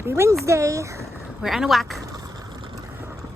Happy Wednesday. We're on a walk.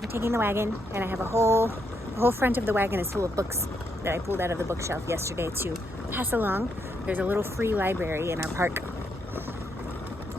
We're taking the wagon, and I have the whole front of the wagon is full of books that I pulled out of the bookshelf yesterday to pass along. There's a little free library in our park.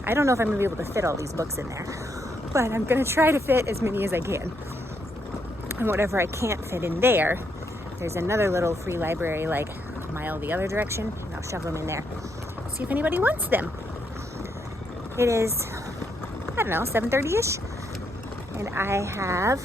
I don't know if I'm gonna be able to fit all these books in there, but I'm gonna try to fit as many as I can. And whatever I can't fit in there, there's another little free library like a mile the other direction, and I'll shove them in there. See if anybody wants them. It is, I don't know, 7:30-ish, and I have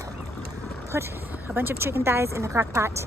put a bunch of chicken thighs in the crock pot.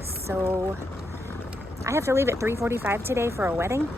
So I have to leave at 3:45 today for a wedding.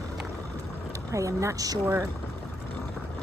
I am not sure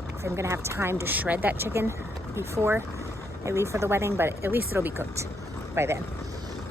if I'm gonna have time to shred that chicken before I leave for the wedding, but at least it'll be cooked by then.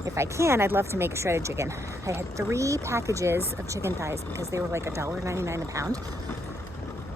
If I can, I'd love to make shredded chicken. I had 3 packages of chicken thighs because they were like $1.99 a pound,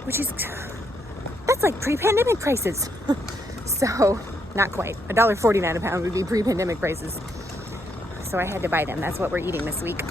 which is, that's like pre-pandemic prices. So, not quite. $1.49 a pound would be pre-pandemic prices. So I had to buy them. That's what we're eating this week.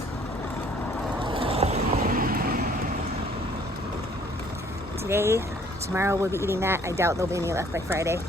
Today, tomorrow we'll be eating that. I doubt there'll be any left by Friday,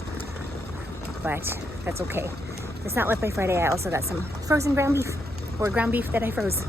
but that's okay. If it's not left by Friday, I also got some frozen ground beef, or ground beef that I froze.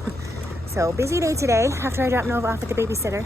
So busy day today. After I drop Nova off at the babysitter,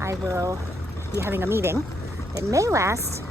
I will be having a meeting that may last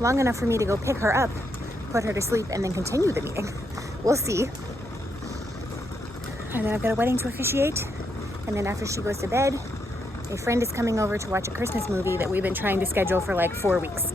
long enough for me to go pick her up, put her to sleep, and then continue the meeting. We'll see. And then I've got a wedding to officiate. And then after she goes to bed, a friend is coming over to watch a Christmas movie that we've been trying to schedule for like 4 weeks.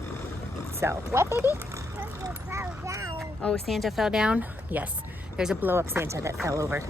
So, what, baby? Santa fell down. Oh, Santa fell down? Yes, there's a blow-up Santa that fell over.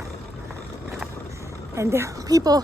And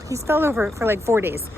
he's fell over for like 4 days.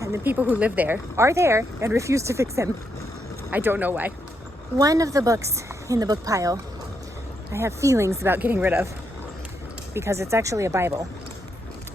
And the people who live there are there and refuse to fix him. I don't know why. One of the books in the book pile I have feelings about getting rid of because it's actually a Bible.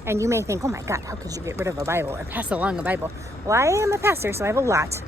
And you may think, oh my God, how could you get rid of a Bible or pass along a Bible? Well, I am a pastor, so I have a lot.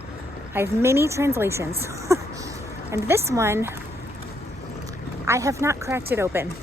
I have many translations. And this one, I have not cracked it open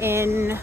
in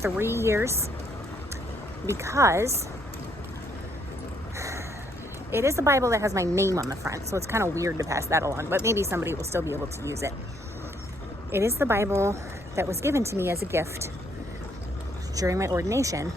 3 years because it is a Bible that has my name on the front, so it's kind of weird to pass that along, but maybe somebody will still be able to use it. It is the Bible that was given to me as a gift during my ordination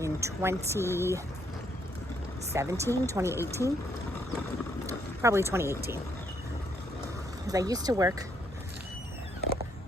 in 2017, 2018, probably 2018. Because I used to work,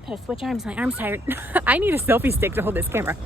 gotta switch arms, my arm's tired. I need a selfie stick to hold this camera.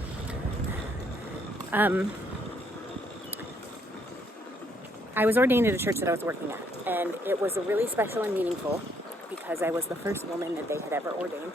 I was ordained at a church that I was working at, and it was really special and meaningful because I was the first woman that they had ever ordained.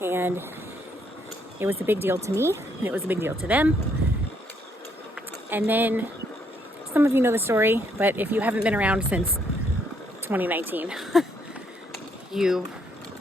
And it was a big deal to me, and it was a big deal to them. And then, some of you know the story, but if you haven't been around since 2019, you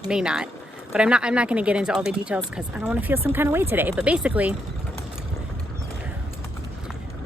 may not. But I'm not going to get into all the details because I don't want to feel some kind of way today. But basically,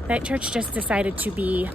that church just decided to be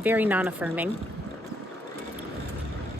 very non-affirming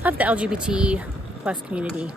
of the LGBT plus community.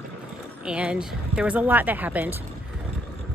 And there was a lot that happened,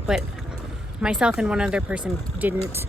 but myself and one other person didn't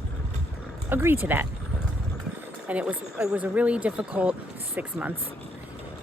agree to that. And it was a really difficult 6 months,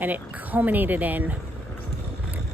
and it culminated in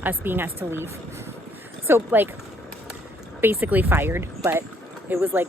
us being asked to leave. So like basically fired, but it was like,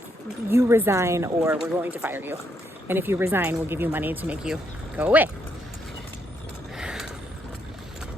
you resign or we're going to fire you. And if you resign, we'll give you money to make you go away.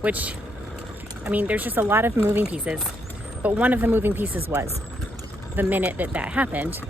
Which, I mean, there's just a lot of moving pieces, but one of the moving pieces was the minute that happened,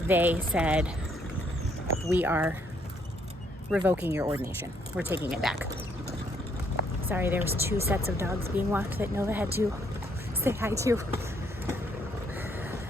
they said, we are revoking your ordination. We're taking it back. Sorry, there was 2 sets of dogs being walked that Nova had to say hi to.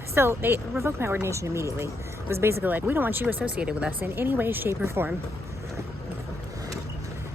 So they revoked my ordination immediately. It was basically like, we don't want you associated with us in any way, shape, or form.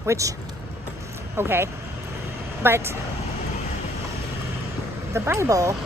Which, okay. But the Bible,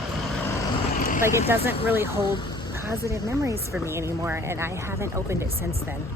like, it doesn't really hold positive memories for me anymore, and I haven't opened it since then.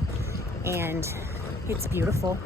And it's beautiful,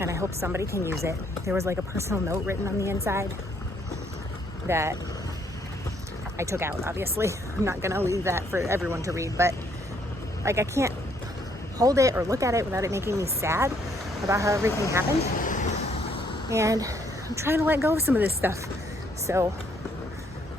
and I hope somebody can use it. There was like a personal note written on the inside that I took out, obviously. I'm not gonna leave that for everyone to read, but Like, I can't hold it or look at it without it making me sad about how everything happened. And I'm trying to let go of some of this stuff. So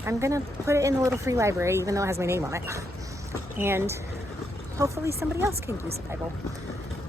I'm gonna put it in the little free library, even though it has my name on it. And hopefully somebody else can use the Bible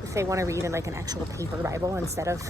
if they want to read in like an actual paper Bible instead of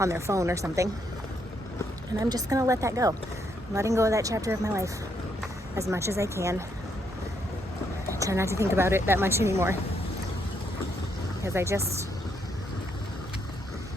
on their phone or something. And I'm just gonna let that go. I'm letting go of that chapter of my life as much as I can. I try not to think about it that much anymore, because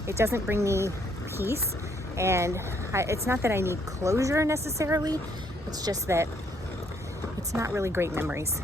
it doesn't bring me peace. And it's not that I need closure necessarily, it's just that it's not really great memories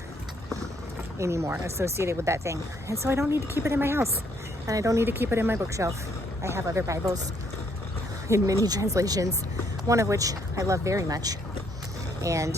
anymore associated with that thing. And so I don't need to keep it in my house, and I don't need to keep it in my bookshelf. I have other Bibles in many translations, one of which I love very much and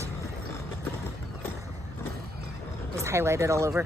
is highlighted all over.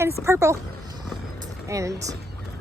And it's purple, and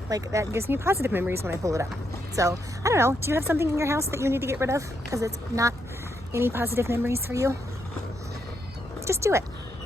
like that gives me positive memories when I pull it up. So I don't know, do you have something in your house that you need to get rid of because it's not any positive memories for you? Just do it.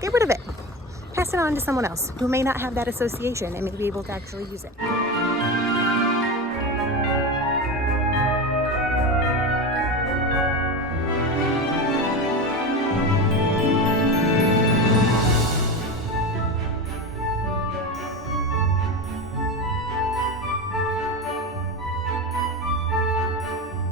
Get rid of it. Pass it on to someone else who may not have that association and may be able to actually use it.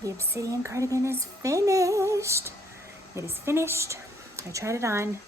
The obsidian cardigan is finished. It is finished. I tried it on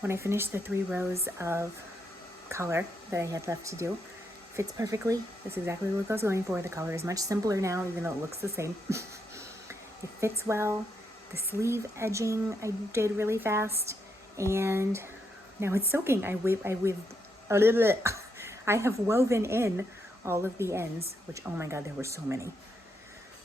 when I finished the 3 rows of collar that I had left to do. Fits perfectly. That's exactly what I was going for. The collar is much simpler now, even though it looks the same. It fits well. The sleeve edging I did really fast, and now it's soaking. I have woven in all of the ends, which, oh my God, there were so many,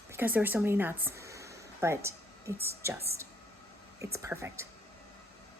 because there were so many knots, but it's perfect.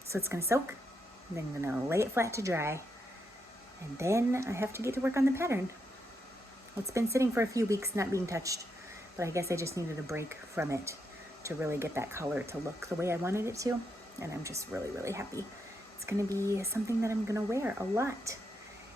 So it's gonna soak, and then I'm gonna lay it flat to dry, and then I have to get to work on the pattern. Well, it's been sitting for a few weeks not being touched, but I guess I just needed a break from it to really get that color to look the way I wanted it to, and I'm just really, really happy. It's gonna be something that I'm gonna wear a lot.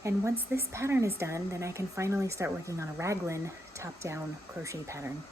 And once this pattern is done, then I can finally start working on a raglan top-down crochet pattern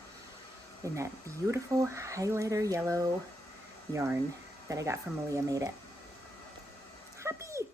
in that beautiful highlighter yellow yarn that I got from Malia Made It. Happy!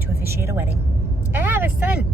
To officiate a wedding. The sun!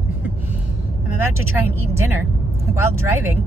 I'm about to try and eat dinner while driving,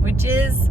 which is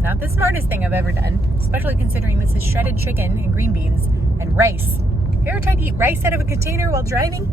not the smartest thing I've ever done, especially considering this is shredded chicken and green beans and rice. Have you ever tried to eat rice out of a container while driving?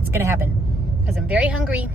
It's gonna happen. because I'm very hungry.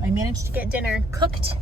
I managed to get dinner cooked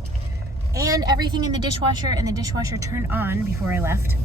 and everything in the dishwasher, and the dishwasher turned on before I left.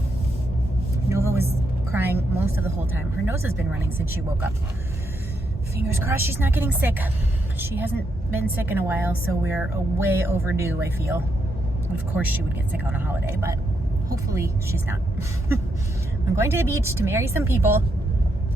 Nova was crying most of the whole time. Her nose has been running since she woke up. Fingers crossed she's not getting sick. She hasn't been sick in a while, so we're way overdue, I feel. Of course she would get sick on a holiday, but hopefully she's not. I'm going to the beach to marry some people,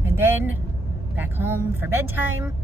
and then back home for bedtime,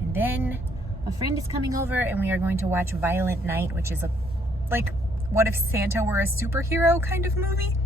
and then a friend is coming over and we are going to watch Violent Night, which is like what if Santa were a superhero kind of movie.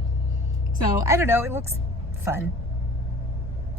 So I don't know, it looks fun.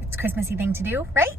It's a Christmassy thing to do, right?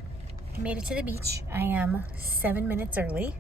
I made it to the beach. I am 7 minutes early.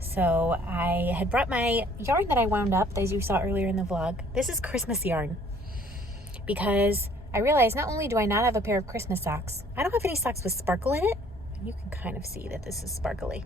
So I had brought my yarn that I wound up, as you saw earlier in the vlog. This is Christmas yarn because I realized not only do I not have a pair of Christmas socks, I don't have any socks with sparkle in it. And you can kind of see that this is sparkly.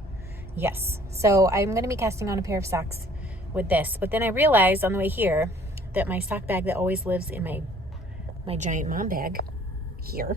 Yes, so I'm going to be casting on a pair of socks with this. But then I realized on the way here that my sock bag that always lives in my giant mom bag here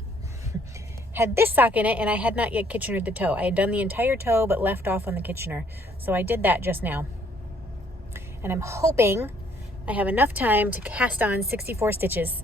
had this sock in it, and I had not yet Kitchenered the toe. I had done the entire toe but left off on the Kitchener. So I did that just now. And I'm hoping I have enough time to cast on 64 stitches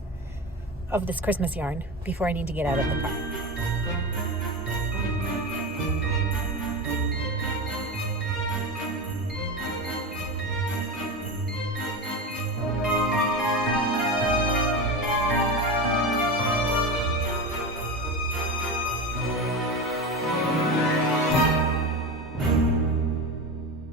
of this Christmas yarn before I need to get out of the car.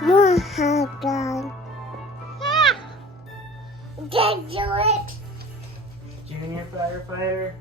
More hot dog. Yeah. Did you do it? Junior firefighter.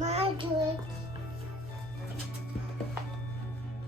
I do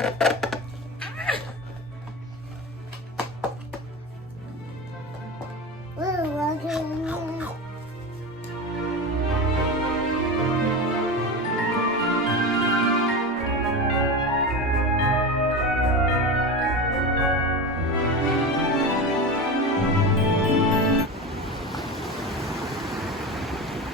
it.